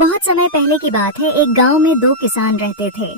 बहुत समय पहले की बात है। एक गांव में दो किसान रहते थे।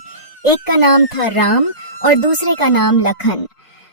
एक का नाम था राम और दूसरे का नाम लखन।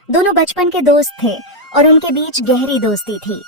दोनों बचपन के दोस्त थे और उनके बीच गहरी दोस्ती थी।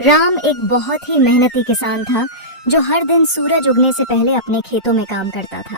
राम एक बहुत ही मेहनती किसान था जो हर दिन सूरज उगने से पहले अपने खेतों में काम करता था।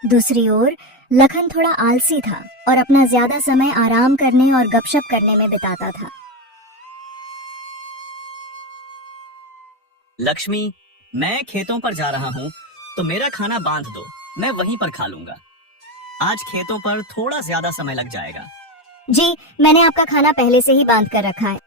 दूसरी ओर लखन थोड़ा आलसी था और अपना ज्यादा समय आराम करने और गपशप करने में बिताता था। लक्ष्मी, मैं खेतों पर जा रहा हूँ तो मेरा खाना बांध दो, मैं वहीं पर खा लूंगा। आज खेतों पर थोड़ा ज्यादा समय लग जाएगा। जी, मैंने आपका खाना पहले से ही बांध कर रखा है।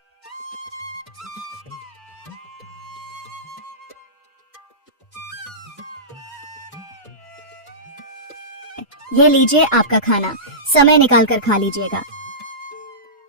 ये लीजिए आपका खाना, समय निकाल कर खा लीजिएगा।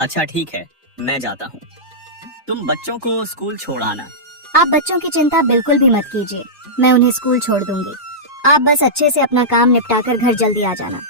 अच्छा ठीक है, मैं जाता हूँ। तुम बच्चों को स्कूल छोड़ आना। आप बच्चों की चिंता बिल्कुल भी मत कीजिए, मैं उन्हें स्कूल छोड़ दूंगी। आप बस अच्छे से अपना काम निपटाकर घर जल्दी आ जाना।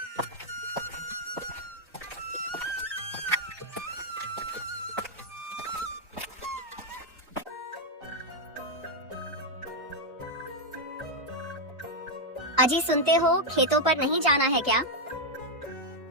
अजी सुनते हो, खेतों पर नहीं जाना है क्या?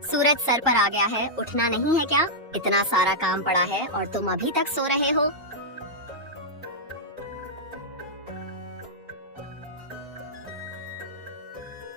सूरज सर पर आ गया है, उठना नहीं है क्या? इतना सारा काम पड़ा है और तुम अभी तक सो रहे हो।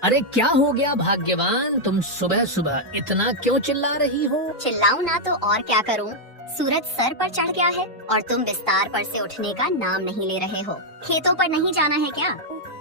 अरे क्या हो गया भाग्यवान, तुम सुबह सुबह इतना क्यों चिल्ला रही हो? चिल्लाऊं ना तो और क्या करूं? सूरज सर पर चढ़ गया है और तुम बिस्तार पर से उठने का नाम नहीं ले रहे हो। खेतों पर नहीं जाना है क्या?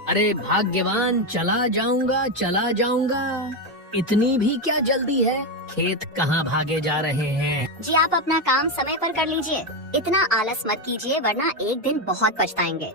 अरे भाग्यवान, चला जाऊंगा चला जाऊंगा, इतनी भी क्या जल्दी है? खेत कहाँ भागे जा रहे हैं? जी आप अपना काम समय पर कर लीजिए, इतना आलस मत कीजिए वरना एक दिन बहुत पछताएंगे।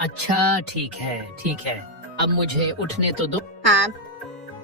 अच्छा ठीक है, अब मुझे उठने तो दो। हाँ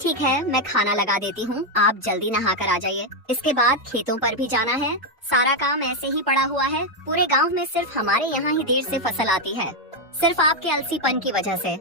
ठीक है, मैं खाना लगा देती हूँ, आप जल्दी नहा कर आ जाइए। इसके बाद खेतों पर भी जाना है। सारा काम ऐसे ही पड़ा हुआ है। पूरे गांव में सिर्फ हमारे यहाँ ही देर से फसल आती है, सिर्फ आपके आलसीपन की वजह से।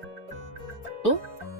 तो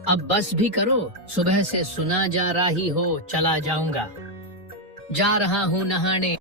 अब बस भी करो, सुबह से सुना जा रही हो चला जाऊंगा। जा रहा हूँ नहाने।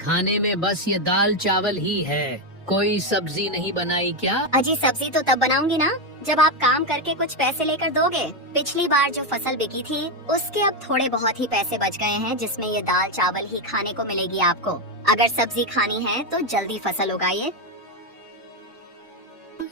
खाने में बस ये दाल चावल ही है, कोई सब्जी नहीं बनाई क्या? अजी सब्जी तो तब बनाऊंगी ना जब आप काम करके कुछ पैसे लेकर दोगे। पिछली बार जो फसल बिकी थी उसके अब थोड़े बहुत ही पैसे बच गए हैं, जिसमें ये दाल चावल ही खाने को मिलेगी आपको। अगर सब्जी खानी है तो जल्दी फसल उगाइए।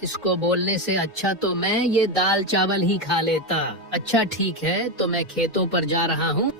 इसको बोलने से अच्छा तो मैं ये दाल चावल ही खा लेता। अच्छा ठीक है, तो मैं खेतों पर जा रहा हूँ।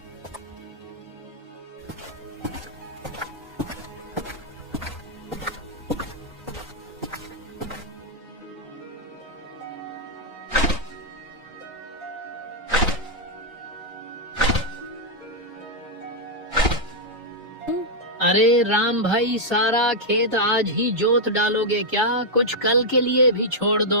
अरे राम भाई, सारा खेत आज ही जोत डालोगे क्या? कुछ कल के लिए भी छोड़ दो।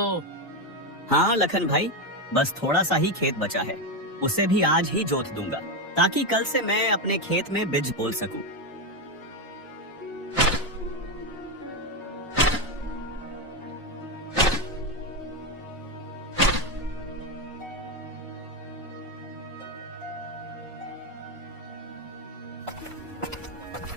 हाँ लखन भाई, बस थोड़ा सा ही खेत बचा है, उसे भी आज ही जोत दूंगा ताकि कल से मैं अपने खेत में बीज बोल सकूं।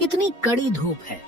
इतनी कड़ी धूप है,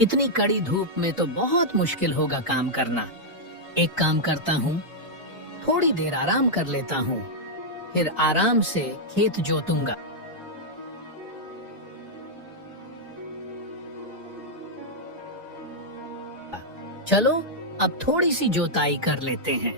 इतनी कड़ी धूप में तो बहुत मुश्किल होगा काम करना। एक काम करता हूँ, थोड़ी देर आराम कर लेता हूँ, फिर आराम से खेत जोतूंगा। चलो अब थोड़ी सी जोताई कर लेते हैं।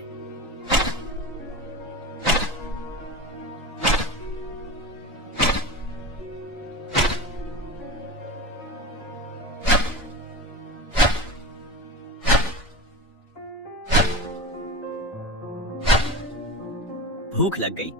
भूख लग गई,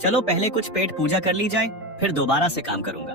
चलो पहले कुछ पेट पूजा कर ली जाए, फिर दोबारा से काम करूंगा।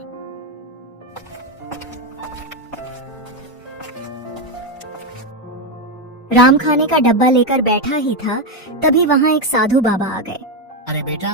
राम खाने का डब्बा लेकर बैठा ही था, तभी वहाँ एक साधु बाबा आ गए। अरे बेटा,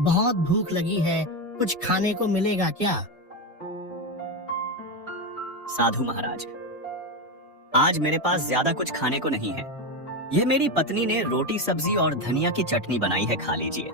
बहुत भूख लगी है, कुछ खाने को मिलेगा क्या? साधु महाराज, आज मेरे पास ज्यादा कुछ खाने को नहीं है। यह मेरी पत्नी ने रोटी सब्जी और धनिया की चटनी बनाई है, खा लीजिए।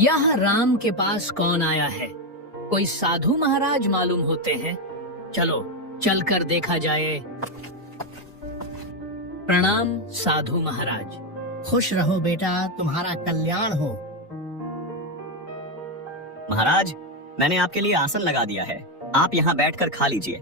यहाँ राम के पास कौन आया है? कोई साधु महाराज मालूम होते हैं। चलो चलकर देखा जाए। प्रणाम साधु महाराज। खुश रहो बेटा, तुम्हारा कल्याण हो। महाराज, मैंने आपके लिए आसन लगा दिया है, आप यहाँ बैठकर खा लीजिए।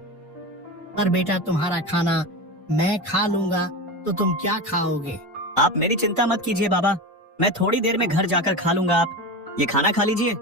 पर बेटा, तुम्हारा खाना मैं खा लूंगा तो तुम क्या खाओगे? आप मेरी चिंता मत कीजिए बाबा, मैं थोड़ी देर में घर जाकर खा लूंगा। आप ये खाना खा लीजिए।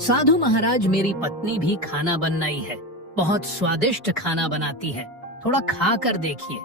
साधु महाराज, मेरी पत्नी भी खाना बनाई है, बहुत स्वादिष्ट खाना बनाती है, थोड़ा खा कर देखिए।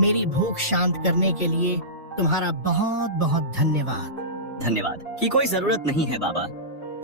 मेरी भूख शांत करने के लिए तुम्हारा बहुत बहुत धन्यवाद। धन्यवाद की कोई जरूरत नहीं है बाबा,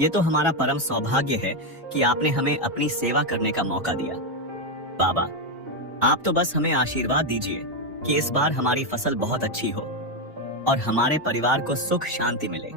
ये तो हमारा परम सौभाग्य है कि आपने हमें अपनी सेवा करने का मौका दिया। बाबा, आप तो बस हमें आशीर्वाद दीजिए कि इस बार हमारी फसल बहुत अच्छी हो और हमारे परिवार को सुख शांति मिले।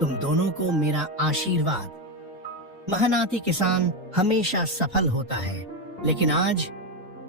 तुम दोनों को मेरा आशीर्वाद। मेहनती किसान हमेशा सफल होता है, लेकिन आज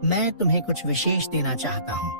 मैं तुम्हें कुछ विशेष देना चाहता हूँ।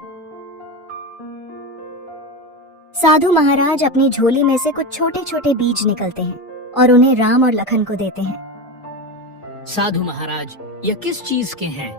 साधु महाराज अपनी झोली में से कुछ छोटे छोटे बीज निकलते हैं और उन्हें राम और लखन को देते हैं। साधु महाराज, यह किस चीज के हैं?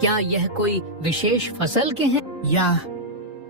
क्या यह कोई विशेष फसल के हैं? यह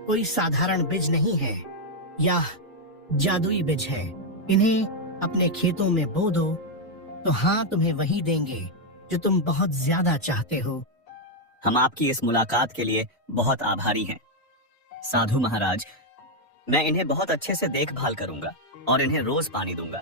कोई साधारण बीज नहीं है, यह जादुई बीज है। इन्हें अपने खेतों में बो दो तो हाँ, तुम्हें वही देंगे जो तुम बहुत ज्यादा चाहते हो। हम आपकी इस मुलाकात के लिए बहुत आभारी हैं। साधु महाराज, मैं इन्हें बहुत अच्छे से देखभाल करूंगा और इन्हें रोज पानी दूंगा।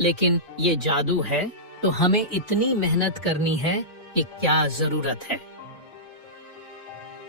लेकिन ये जादू है तो हमें इतनी मेहनत करनी है कि क्या जरूरत है?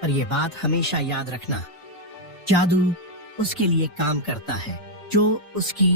और ये बात हमेशा याद रखना, जादू उसके लिए काम करता है जो उसकी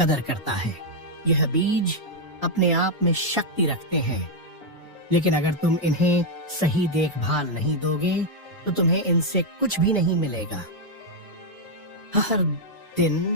कदर करता है। यह बीज अपने आप में शक्ति रखते हैं, लेकिन अगर तुम इन्हें सही देखभाल नहीं दोगे तो तुम्हें इनसे कुछ भी नहीं मिलेगा। हर दिन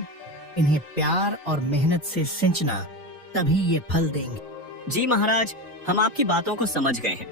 इन्हें प्यार और मेहनत से सिंचना, तभी ये फल देंगे। जी महाराज, हम आपकी बातों को समझ गए हैं।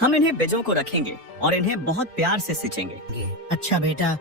हम इन्हें बीजों को रखेंगे और इन्हें बहुत प्यार से सिंचेंगे। अच्छा बेटा,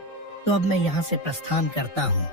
तो अब मैं यहाँ से प्रस्थान करता हूँ।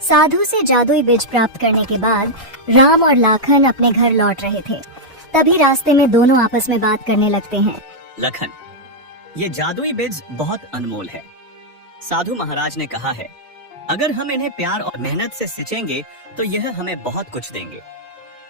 साधु से जादुई बीज प्राप्त करने के बाद राम और लाखन अपने घर लौट रहे थे। तभी रास्ते में दोनों आपस में बात करने लगते हैं। लखन, ये जादुई बीज बहुत अनमोल है। साधु महाराज ने कहा है, अगर हम इन्हें प्यार और मेहनत से सिंचेंगे तो यह हमें बहुत कुछ देंगे।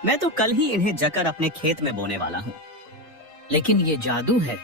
मैं तो कल ही इन्हें जकर अपने खेत में बोने वाला हूँ। लेकिन ये जादू है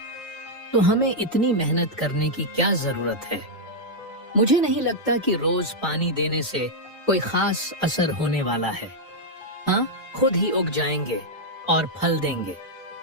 तो हमें इतनी मेहनत करने की क्या जरूरत है? मुझे नहीं लगता कि रोज पानी देने से कोई खास असर होने वाला है। हाँ, खुद ही उग जाएंगे और फल देंगे।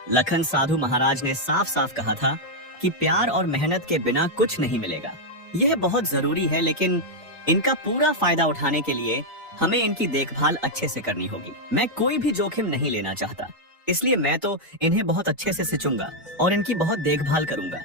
लखन, साधु महाराज ने साफ साफ कहा था कि प्यार और मेहनत के बिना कुछ नहीं मिलेगा। यह बहुत जरूरी है, लेकिन इनका पूरा फायदा उठाने के लिए हमें इनकी देखभाल अच्छे से करनी होगी। मैं कोई भी जोखिम नहीं लेना चाहता, इसलिए मैं तो इन्हें बहुत अच्छे से सिंचूंगा और इनकी बहुत देखभाल करूंगा।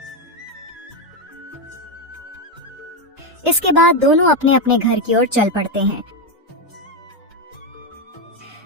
इसके बाद दोनों अपने अपने घर की ओर चल पड़ते हैं।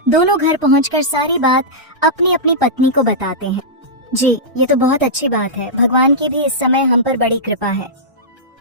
दोनों घर पहुंचकर सारी बात अपनी अपनी पत्नी को बताते हैं। जी, ये तो बहुत अच्छी बात है। भगवान की भी इस समय हम पर बड़ी कृपा है,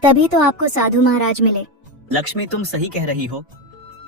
तभी तो आपको साधु महाराज मिले। लक्ष्मी, तुम सही कह रही हो।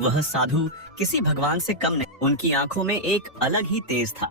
वह साधु किसी भगवान से कम नहीं। उनकी आंखों में एक अलग ही तेज था।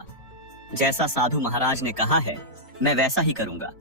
जैसा साधु महाराज ने कहा है, मैं वैसा ही करूंगा।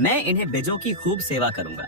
मैं इन्हें बीजों की खूब सेवा करूंगा।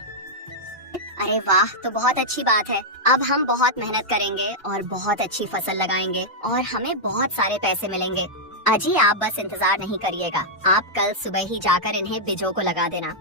अरे वाह, तो बहुत अच्छी बात है। अब हम बहुत मेहनत करेंगे और बहुत अच्छी फसल लगाएंगे और हमें बहुत सारे पैसे मिलेंगे। अजी, आप बस इंतजार नहीं करिएगा, आप कल सुबह ही जाकर इन्हें बीजों को लगा देना।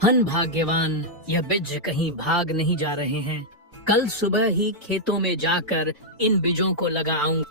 हन भाग्यवान, यह बीज कहीं भाग नहीं जा रहे हैं। कल सुबह ही खेतों में जाकर इन बीजों को लगाऊं।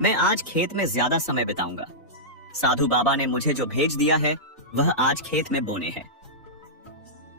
मैं आज खेत में ज्यादा समय बिताऊंगा। साधु बाबा ने मुझे जो भेज दिया है वह आज खेत में बोने हैं।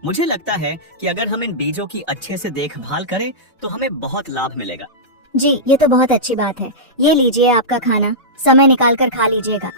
मुझे लगता है कि अगर हम इन बीजों की अच्छे से देखभाल करें तो हमें बहुत लाभ मिलेगा। जी, ये तो बहुत अच्छी बात है। ये लीजिए आपका खाना, समय निकाल कर खा लीजिएगा।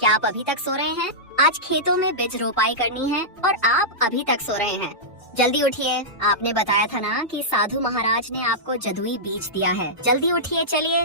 क्या आप अभी तक सो रहे हैं? आज खेतों में बीज रोपाई करनी है और आप अभी तक सो रहे हैं। जल्दी उठिए, आपने बताया था ना कि साधु महाराज ने आपको जदुई बीज दिया है। जल्दी उठिए, चलिए।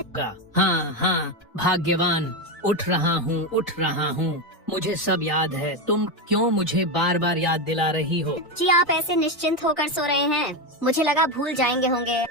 हाँ हाँ भाग्यवान, उठ रहा हूँ। मुझे सब याद है। तुम क्यों मुझे बार बार याद दिला रही हो? जी, आप ऐसे निश्चिंत होकर सो रहे हैं, मुझे लगा भूल जाएंगे होंगे।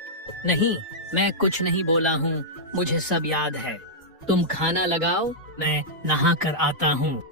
नहीं, मैं कुछ नहीं बोला हूँ। मुझे सब याद है। तुम खाना लगाओ, मैं नहा कर आता हूँ।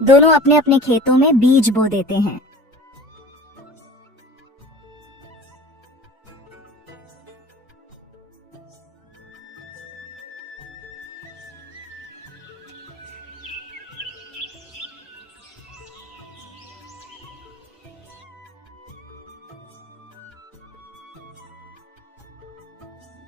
दोनों अपने अपने खेतों में बीज बो देते हैं।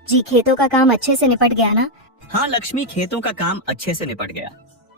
जी, खेतों का काम अच्छे से निपट गया ना? हाँ लक्ष्मी, खेतों का काम अच्छे से निपट गया।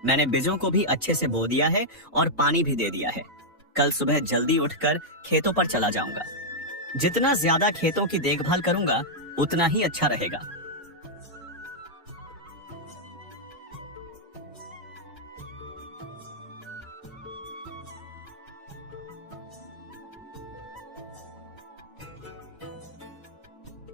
मैंने बीजों को भी अच्छे से बो दिया है और पानी भी दे दिया है। कल सुबह जल्दी उठकर खेतों पर चला जाऊंगा। जितना ज्यादा खेतों की देखभाल करूंगा उतना ही अच्छा रहेगा।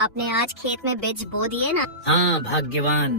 आपने आज खेत में बीज बो दिए ना? हाँ भाग्यवान,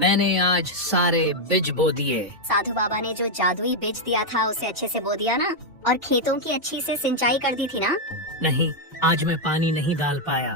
मैंने आज सारे बीज बो दिए। साधु बाबा ने जो जादुई बीज दिया था उसे अच्छे से बो दिया ना? और खेतों की अच्छी से सिंचाई कर दी थी ना? नहीं, आज मैं पानी नहीं डाल पाया।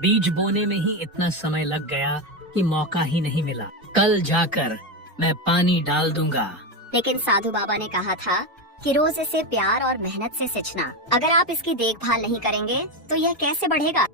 बीज बोने में ही इतना समय लग गया कि मौका ही नहीं मिला। कल जाकर मैं पानी डाल दूंगा। लेकिन साधु बाबा ने कहा था कि रोज इसे प्यार और मेहनत से सिंचना। अगर आप इसकी देखभाल नहीं करेंगे तो यह कैसे बढ़ेगा?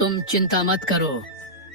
तुम चिंता मत करो,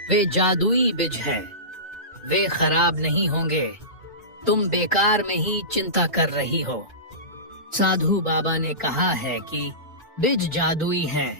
वे जादुई बीज है, वे खराब नहीं होंगे। तुम बेकार में ही चिंता कर रही हो। साधु बाबा ने कहा है कि बीज जादुई हैं।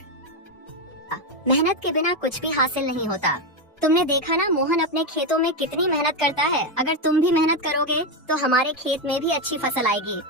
मेहनत के बिना कुछ भी हासिल नहीं होता। तुमने देखा ना, मोहन अपने खेतों में कितनी मेहनत करता है। अगर तुम भी मेहनत करोगे तो हमारे खेत में भी अच्छी फसल आएगी।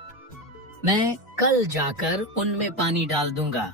मैं कल जाकर उनमें पानी डाल दूंगा।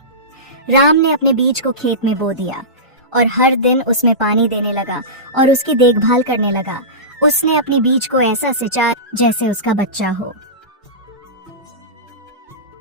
राम ने अपने बीज को खेत में बो दिया और हर दिन उसमें पानी देने लगा और उसकी देखभाल करने लगा। उसने अपने बीज को ऐसा सिंचा जैसे उसका बच्चा हो।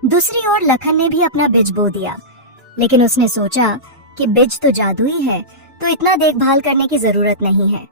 दूसरी ओर लखन ने भी अपना बीज बो दिया, लेकिन उसने सोचा कि बीज तो जादुई है तो इतना देखभाल करने की जरूरत नहीं है।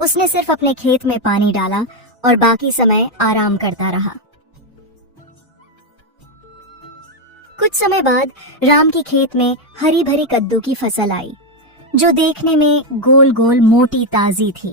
उसने सिर्फ अपने खेत में पानी डाला और बाकी समय आराम करता रहा। कुछ समय बाद राम के खेत में हरी भरी कद्दू की फसल आई, जो देखने में गोल गोल मोटी ताजी थी।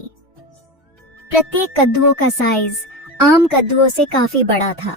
प्रत्येक कद्दुओं का साइज आम कद्दुओं से काफी बड़ा था।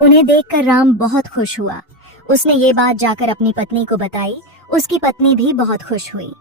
उन्हें देखकर राम बहुत खुश हुआ। उसने ये बात जाकर अपनी पत्नी को बताई। उसकी पत्नी भी बहुत खुश हुई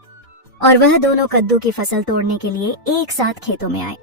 और वह दोनों कद्दू की फसल तोड़ने के लिए एक साथ खेतों में आए।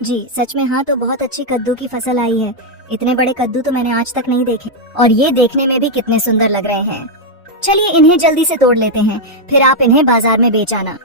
जी सच में, हाँ तो बहुत अच्छी कद्दू की फसल आई है। इतने बड़े कद्दू तो मैंने आज तक नहीं देखे और ये देखने में भी कितने सुंदर लग रहे हैं। चलिए इन्हें जल्दी से तोड़ लेते हैं, फिर आप इन्हें बाजार में बेच आना।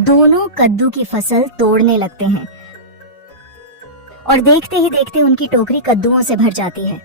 दोनों कद्दू की फसल तोड़ने लगते हैं और देखते ही देखते उनकी टोकरी कद्दुओं से भर जाती है।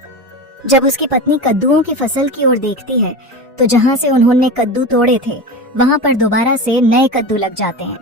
जब उसकी पत्नी कद्दुओं की फसल की ओर देखती है तो जहाँ से उन्होंने कद्दू तोड़े थे वहाँ पर दोबारा से नए कद्दू लग जाते हैं।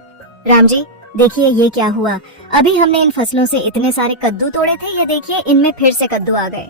राम जी देखिए ये क्या हुआ, अभी हमने इन फसलों से इतने सारे कद्दू तोड़े थे, ये देखिए इनमें फिर से कद्दू आ गए।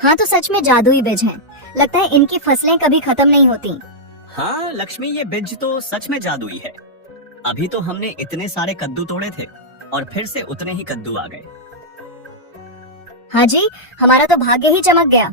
हाँ तो सच में जादुई बीज हैं। लगता है इनकी फसलें कभी खत्म नहीं होती। हाँ लक्ष्मी, ये बीज तो सच में जादुई है। अभी तो हमने इतने सारे कद्दू तोड़े थे और फिर से उतने ही कद्दू आ गए। हाँ जी, हमारा तो भाग्य ही चमक गया।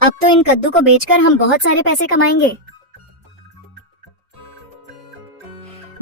अब तो इन कद्दू को बेचकर हम बहुत सारे पैसे कमाएंगे।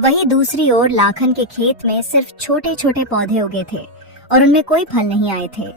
वहीं दूसरी ओर लाखन के खेत में सिर्फ छोटे छोटे पौधे उगे थे और उनमें कोई फल नहीं आए थे।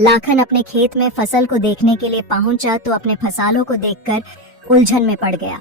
लाखन अपने खेत में फसल को देखने के लिए पहुंचा तो अपने फसालों को देखकर उलझन में पड़ गया।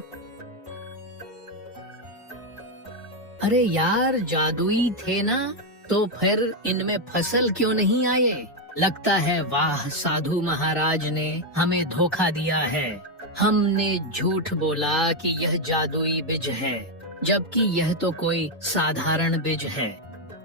अरे यार, जादुई थे ना, तो फिर इनमें फसल क्यों नहीं आए? लगता है वाह, साधु महाराज ने हमें धोखा दिया है। हमने झूठ बोला कि यह जादुई बीज है, जबकि यह तो कोई साधारण बीज है।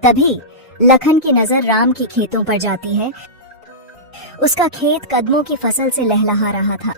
तभी लखन की नजर राम के खेतों पर जाती है। उसका खेत कदमों की फसल से लहलहा रहा था,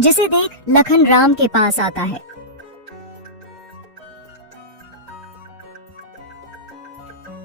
जिसे देख लखन राम के पास आता है।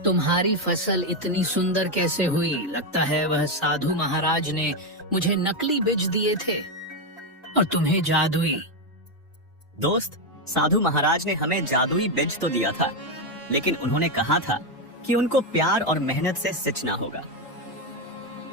तुम्हारी फसल इतनी सुंदर कैसे हुई? लगता है वह साधु महाराज ने मुझे नकली बीज दिए थे और तुम्हें जादुई। दोस्त, साधु महाराज ने हमें जादुई बीज तो दिया था, लेकिन उन्होंने कहा था कि उनको प्यार और मेहनत से सिंचना होगा।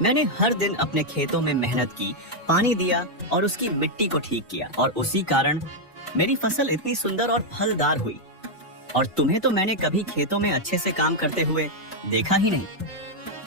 मैंने हर दिन अपने खेतों में मेहनत की, पानी दिया और उसकी मिट्टी को ठीक किया, और उसी कारण मेरी फसल इतनी सुंदर और फलदार हुई। और तुम्हें तो मैंने कभी खेतों में अच्छे से काम करते हुए देखा ही नहीं,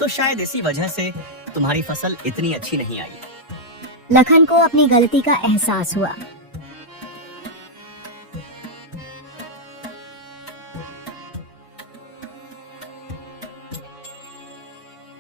तो शायद इसी वजह से तुम्हारी फसल इतनी अच्छी नहीं आई। लखन को अपनी गलती का एहसास हुआ।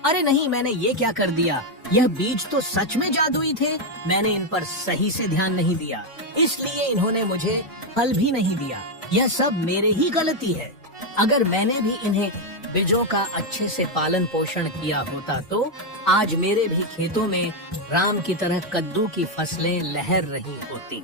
अरे नहीं, मैंने ये क्या कर दिया? यह बीज तो सच में जादुई थे। मैंने इन पर सही से ध्यान नहीं दिया, इसलिए इन्होंने मुझे फल भी नहीं दिया। यह सब मेरे ही गलती है। अगर मैंने भी इन्हें बीजों का अच्छे से पालन पोषण किया होता तो आज मेरे भी खेतों में राम की तरह कद्दू की फसलें लहर रही होती।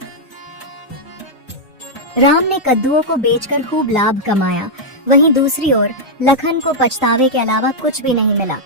राम ने कद्दुओं को बेचकर खूब लाभ कमाया। वहीं दूसरी ओर लखन को पछतावे के अलावा कुछ भी नहीं मिला।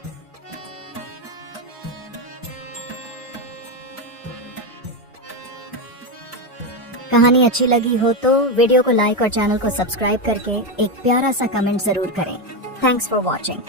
कहानी अच्छी लगी हो तो वीडियो को लाइक और चैनल को सब्सक्राइब करके एक प्यारा सा कमेंट जरूर करें। Thanks for watching.